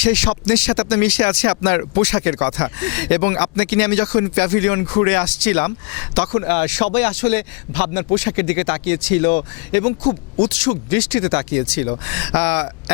সেই স্বপ্নের সাথে আপনার মিশে আছে আপনার পোশাকের কথা এবং আপনাকে নিয়ে আমি যখন প্যাভিলিয়ন ঘুরে আসছিলাম তখন সবাই আসলে ভাবনার পোশাকের দিকে তাকিয়েছিল এবং খুব উৎসুক দৃষ্টিতে তাকিয়েছিল।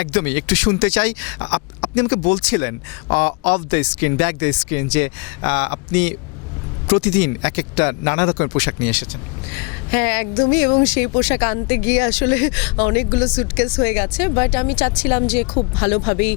একদমই একটু শুনতে চাই, আপনি আমাকে বলছিলেন of the screen back the screen যে আপনি প্রতিদিন এক একটা নানা রকমের পোশাক নিয়ে এসেছেন। হ্যাঁ, একদমই। এবং সেই পোশাক আনতে গিয়ে আসলে অনেকগুলো সুটকেস হয়ে গেছে, বাট আমি চাচ্ছিলাম যে খুব ভালোভাবেই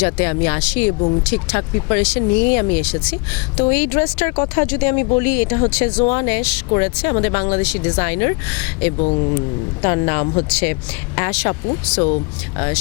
যাতে আমি আসি এবং ঠিকঠাক প্রিপারেশন নিয়েই আমি এসেছি। তো এই ড্রেসটার কথা যদি আমি বলি, এটা হচ্ছে জোয়ান অ্যাশ করেছে, আমাদের বাংলাদেশি ডিজাইনার, এবং তার নাম হচ্ছে অ্যাশ আপু। সো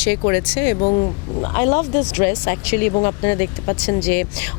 সে করেছে এবং I love this dress actually. এবং আপনারা দেখতে পাচ্ছেন যে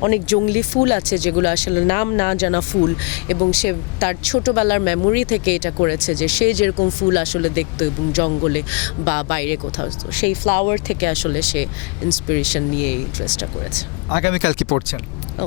অনেক জংলি ফুল আছে যেগুলো আসলে নাম না জানা ফুল, এবং সে তার ছোটোবেলার মেমোরি থেকে এটা করেছে যে সে যেরকম ফুল আসলে দেখতো এবং জঙ্গলে বা বাইরে কোথাও, তো সেই ফ্লাওয়ার থেকে আসলে সে ইন্সপিরেশন নিয়ে এই ড্রেসটা করেছে। আগামীকাল কি পড়ছেন? ও,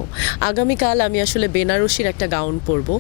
আগামীকাল আমি আসলে বেনারসির একটা গাউন পরবো,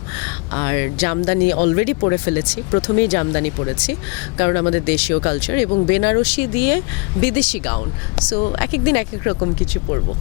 আর জামদানি অলরেডি পরে ফেলেছি। প্রথমেই জামদানি পরেছি কারণ আমাদের দেশীয় কালচার, এবং বেনারসি দিয়ে বিদেশি গাউন। সো এক এক দিন এক এক রকম কিছু পরবো।